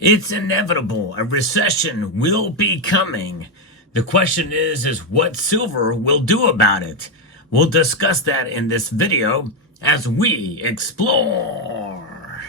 It's inevitable. A recession will be coming. The question is what silver will do about it. We'll discuss that in this video as we explore.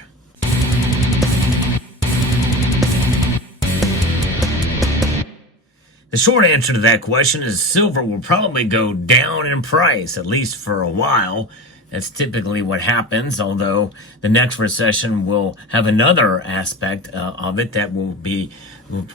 The short answer to that question is silver will probably go down in price, at least for a while. That's typically what happens, although the next recession will have another aspect of it that will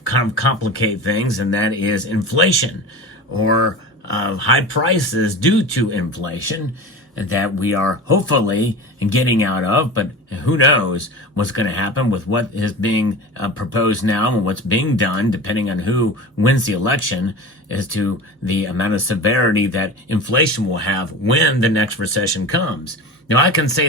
kind of complicate things, and that is inflation, or high prices due to inflation that we are hopefully getting out of, but who knows what's going to happen with what is being proposed now and what's being done, depending on who wins the election, as to the amount of severity that inflation will have when the next recession comes. Now, I can say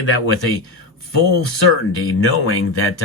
that with a full certainty, knowing that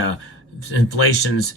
inflations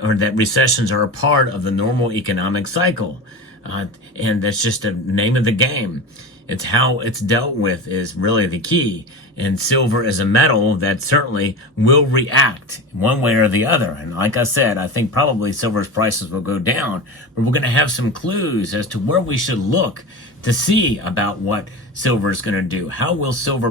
or that recessions are a part of the normal economic cycle. And that's just the name of the game. It's how it's dealt with is really the key. And silver is a metal that certainly will react one way or the other. And like I said, I think probably silver's prices will go down, but we're going to have some clues as to where we should look to see about what silver is going to do. How will silver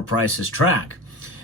prices track?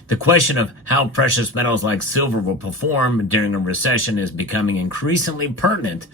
The question of how precious metals like silver will perform during a recession is becoming increasingly pertinent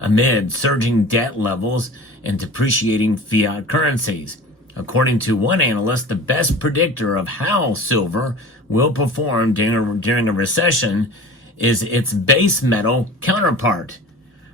amid surging debt levels and depreciating fiat currencies. According to one analyst, the best predictor of how silver will perform during a recession is its base metal counterpart.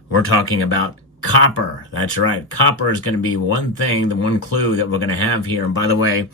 We're talking about copper. That's right. Copper is going to be one thing, the one clue that we're going to have here. And by the way,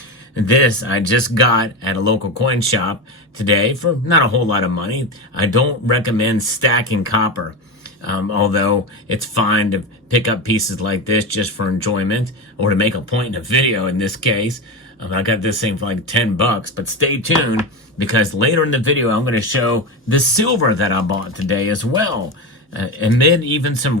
this I just got at a local coin shop today for not a whole lot of money. I don't recommend stacking copper. Although it's fine to pick up pieces like this just for enjoyment or to make a point in a video in this case. I got this thing for like $10, but stay tuned because later in the video I'm going to show the silver that I bought today as well, amid even some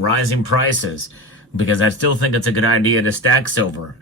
rising prices, because I still think it's a good idea to stack silver,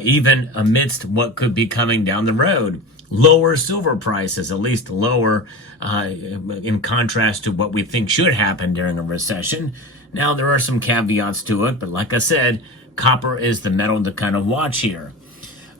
even amidst what could be coming down the road. Lower silver prices, at least lower in contrast to what we think should happen during a recession. Now, there are some caveats to it, but like I said, copper is the metal to kind of watch here.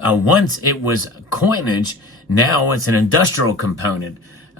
Once it was coinage, now it's an industrial component,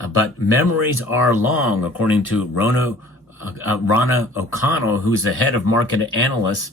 but memories are long, according to Rana O'Connell, who's the head of market analysts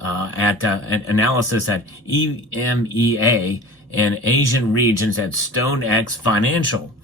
at analysis at EMEA and Asian regions at StoneX Financial.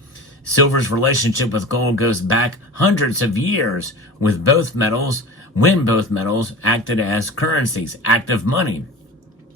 Silver's relationship with gold goes back hundreds of years with both metals, when both metals acted as currencies, active money.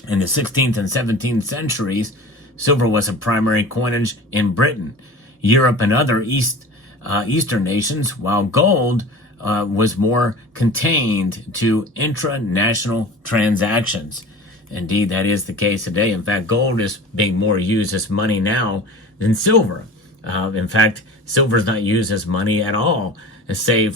In the 16th and 17th centuries, silver was a primary coinage in Britain, Europe, and other Eastern nations, while gold was more contained to intra-national transactions. Indeed, that is the case today. In fact, gold is being more used as money now than silver. In fact, silver is not used as money at all, save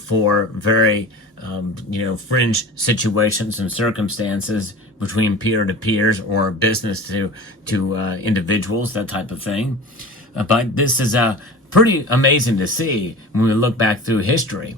for very, fringe situations and circumstances between peer-to-peers or business to individuals, that type of thing. But this is pretty amazing to see when we look back through history.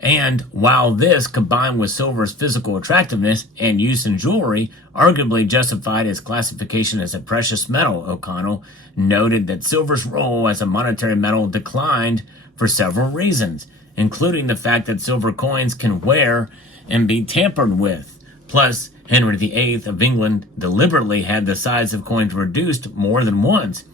And while this, combined with silver's physical attractiveness and use in jewelry, arguably justified its classification as a precious metal, O'Connell noted that silver's role as a monetary metal declined for several reasons, including the fact that silver coins can wear and be tampered with. Plus, Henry VIII of England deliberately had the size of coins reduced more than once,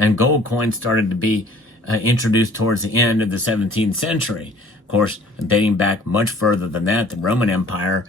and gold coins started to be introduced towards the end of the 17th century. Of course, dating back much further than that, the Roman Empire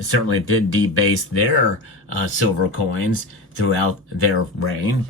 certainly did debase their silver coins throughout their reign.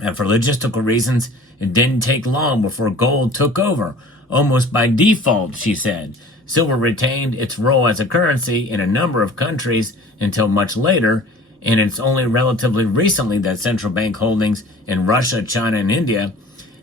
And for logistical reasons, it didn't take long before gold took over, almost by default, she said. Silver retained its role as a currency in a number of countries until much later, and it's only relatively recently that central bank holdings in Russia, China, and India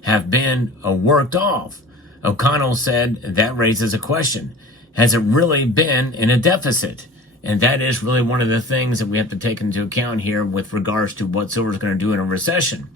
have been worked off. O'Connell said that raises a question. Has it really been in a deficit? And that is really one of the things that we have to take into account here with regards to what silver is going to do in a recession.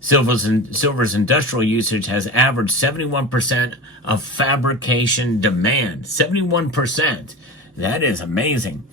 Silver's industrial usage has averaged 71% of fabrication demand. 71%. That is amazing.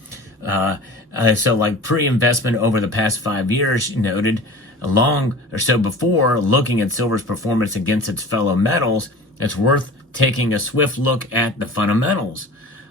So like pre-investment over the past 5 years, she noted, long or so before looking at silver's performance against its fellow metals, it's worth taking a swift look at the fundamentals.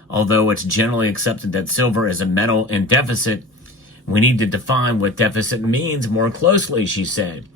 Although it's generally accepted that silver is a metal in deficit, we need to define what deficit means more closely, she said.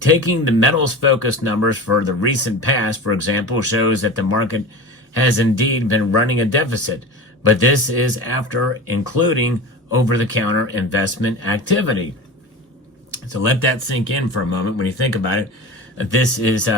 Taking the metals-focused numbers for the recent past, for example, shows that the market has indeed been running a deficit, but this is after including over-the-counter investment activity. So let that sink in for a moment. When you think about it, this is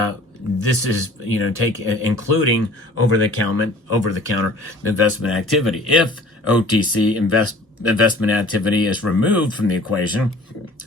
including over-the-counter investment activity. If OTC investment activity is removed from the equation,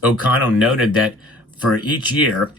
O'Connell noted that for each year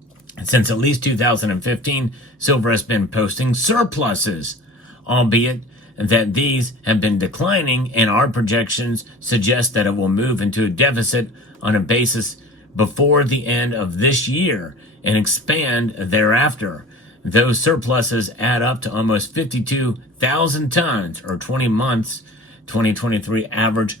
since at least 2015, silver has been posting surpluses, albeit that these have been declining, and our projections suggest that it will move into a deficit on a basis before the end of this year and expand thereafter. Those surpluses add up to almost 52,000 tons, or 20 months 2023 average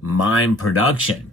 mine production.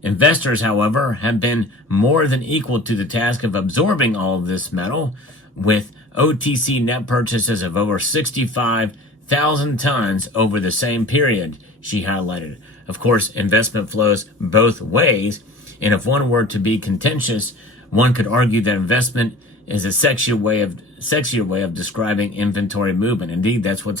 Investors, however, have been more than equal to the task of absorbing all of this metal, with OTC net purchases of over 65,000 tons over the same period, she highlighted. Of course, investment flows both ways, and if one were to be contentious, one could argue that investment is a sexier way of describing inventory movement. Indeed, that's what's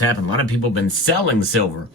happened. A lot of people have been selling silver.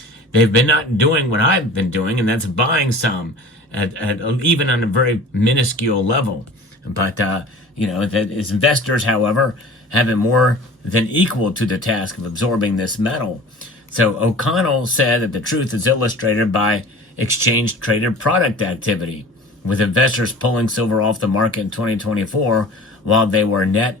They've been not doing what I've been doing, and that's buying some at even on a very minuscule level. But that is investors, however, have been more than equal to the task of absorbing this metal. So O'Connell said that the truth is illustrated by exchange-traded product activity, with investors pulling silver off the market in 2024 while they were net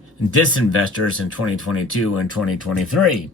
disinvestors in 2022 and 2023.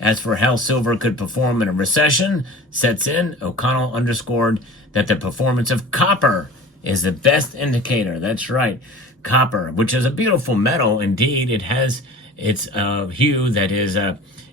As for how silver could perform in a recession sets in, O'Connell underscored that the performance of copper is the best indicator. That's right, copper, which is a beautiful metal. Indeed, it has its hue that is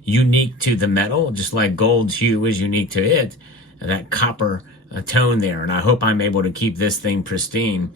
unique to the metal, just like gold's hue is unique to it, that copper tone there. And I hope I'm able to keep this thing pristine.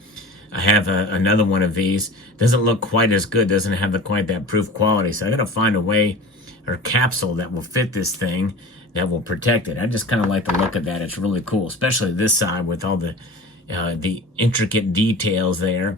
I have another one of these. Doesn't look quite as good, doesn't have quite that proof quality. So I got to find a way or capsule that will fit this thing, that will protect it. I just kind of like the look of that. It's really cool, especially this side with all the intricate details there.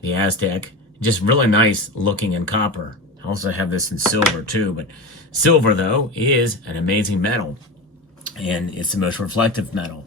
The Aztec, just really nice looking in copper. I also have this in silver too, but silver though is an amazing metal, and it's the most reflective metal.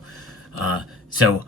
So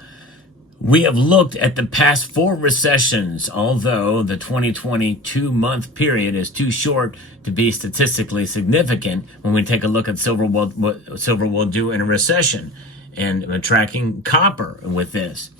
we have looked at the past 4 recessions, although the 2022 month period is too short to be statistically significant when we take a look at what silver will do in a recession, and tracking copper with this.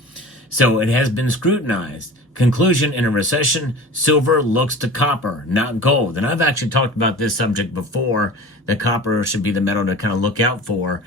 So it has been scrutinized. Conclusion: in a recession, silver looks to copper, not gold. And I've actually talked about this subject before, that copper should be the metal to kind of look out for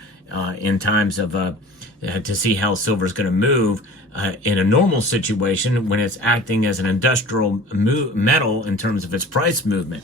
in times of to see how silver is going to move in a normal situation when it's acting as an industrial metal in terms of its price movement.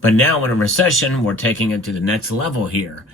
But now in a recession, we're taking it to the next level here.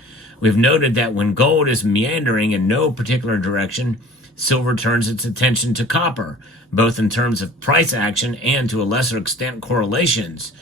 We've noted that when gold is meandering in no particular direction, silver turns its attention to copper, both in terms of price action and, to a lesser extent, correlations.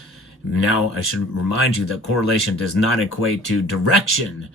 Now, I should remind you that correlation does not equate to direction.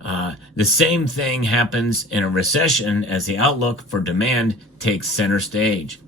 The same thing happens in a recession as the outlook for demand takes center stage.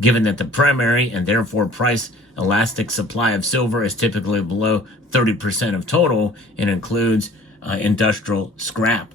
Given that the primary and therefore price elastic supply of silver is typically below 30% of total and includes industrial scrap.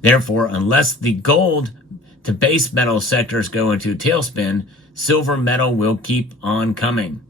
Therefore, unless the gold to base metal sectors go into a tailspin, silver metal will keep on coming.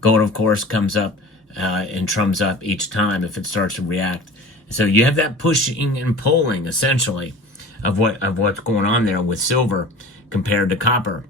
Gold, of course, comes up and trumps up each time if it starts to react. So you have that pushing and pulling, essentially, of what's going on there with silver compared to copper.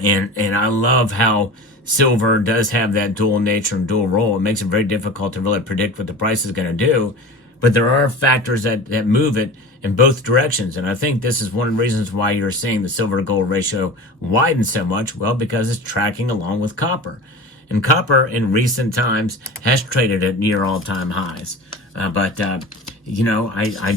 And I love how silver does have that dual nature and dual role. It makes it very difficult to really predict what the price is going to do. but there are factors that move it in both directions. And I think this is one of the reasons why you're seeing the silver to gold ratio widen so much. Well, because it's tracking along with copper. And copper in recent times has traded at near all-time highs. But I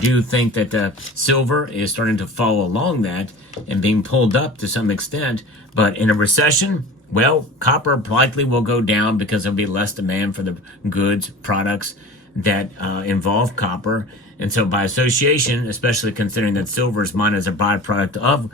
do think that silver is starting to follow along that and being pulled up to some extent. But in a recession, well, copper likely will go down because there'll be less demand for the goods, products that involve copper. And so by association, especially considering that silver is mined as a byproduct of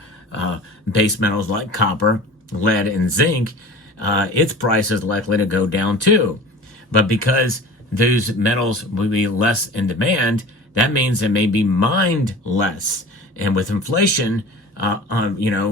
base metals like copper, lead, and zinc, its price is likely to go down too. But because those metals will be less in demand, that means they may be mined less. And with inflation,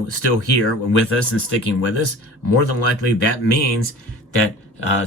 still here with us and sticking with us, more than likely that means that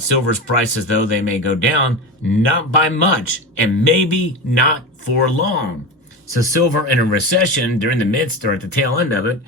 silver's prices, though they may go down, not by much, and maybe not for long. So silver in a recession during the midst or at the tail end of it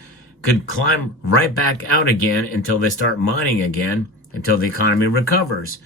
could climb right back out again until they start mining again, until the economy recovers.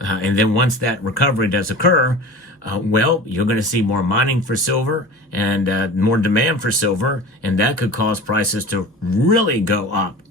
And then once that recovery does occur, you're going to see more mining for silver and more demand for silver, and that could cause prices to really go up.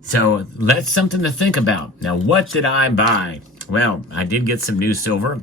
So that's something to think about. Now, what did I buy? Well, I did get some new silver,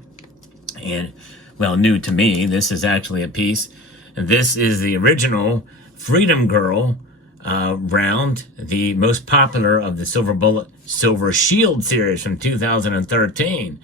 and, new to me. This is actually a piece. This is the original Freedom Girl round, the most popular of the Silver Bullet Silver Shield series from 2013.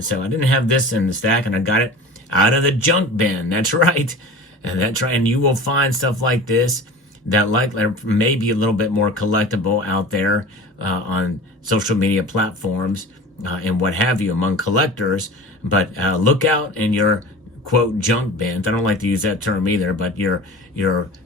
So I didn't have this in the stack, and I got it out of the junk bin. That's right. And you will find stuff like this that likely may be a little bit more collectible out there on social media platforms and what have you among collectors. But look out in your quote junk bins. I don't like to use that term either, but your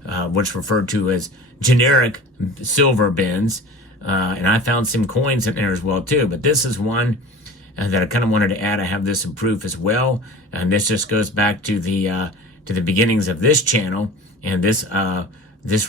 what's referred to as generic silver bins. And I found some coins in there as well too. But this is one that I kind of wanted to add. I have this in proof as well, and this just goes back to the beginnings of this channel. And this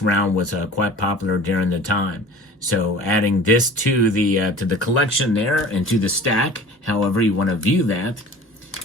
round was quite popular during the time. So adding this to the collection there and to the stack, however you want to view that.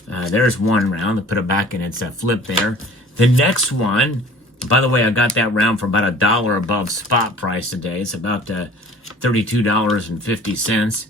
There's one round. I put it back in its flip there. The next one, by the way, I got that round for about $1 above spot price today. It's about $32.50.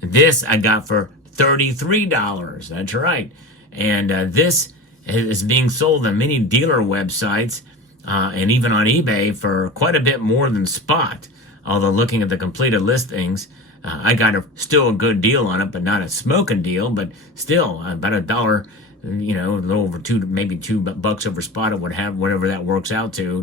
This I got for $33. That's right. And this is being sold on many dealer websites and even on eBay for quite a bit more than spot. Although looking at the completed listings, I got still a good deal on it, but not a smoking deal. But still, about $1, a little over maybe $2 over spot. It would have whatever that works out to,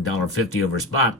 $1.50 over spot.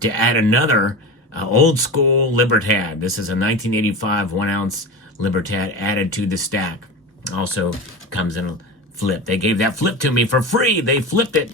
To add another old school Libertad. This is a 1985 1-ounce Libertad added to the stack. Also comes in a flip. They gave that flip to me for free. They flipped it.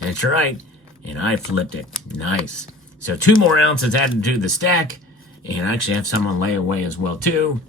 That's right. And I flipped it. Nice. So 2 more ounces added to the stack. And I actually have some on layaway as well too.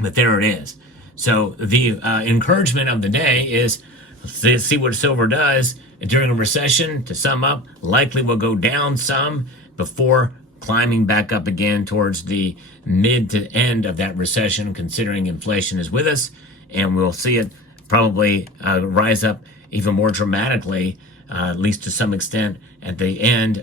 But there it is. So the encouragement of the day is see what silver does during a recession. To sum up, likely will go down some before climbing back up again towards the mid to end of that recession, considering inflation is with us. And we'll see it probably rise up even more dramatically, at least to some extent, at the end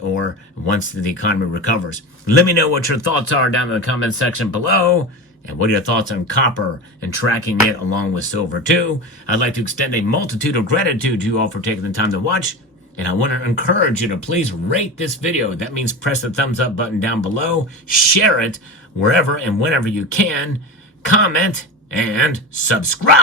or once the economy recovers. Let me know what your thoughts are down in the comment section below. And what are your thoughts on copper and tracking it along with silver too? I'd like to extend a multitude of gratitude to you all for taking the time to watch. And I want to encourage you to please rate this video. That means press the thumbs up button down below. Share it wherever and whenever you can. Comment and subscribe.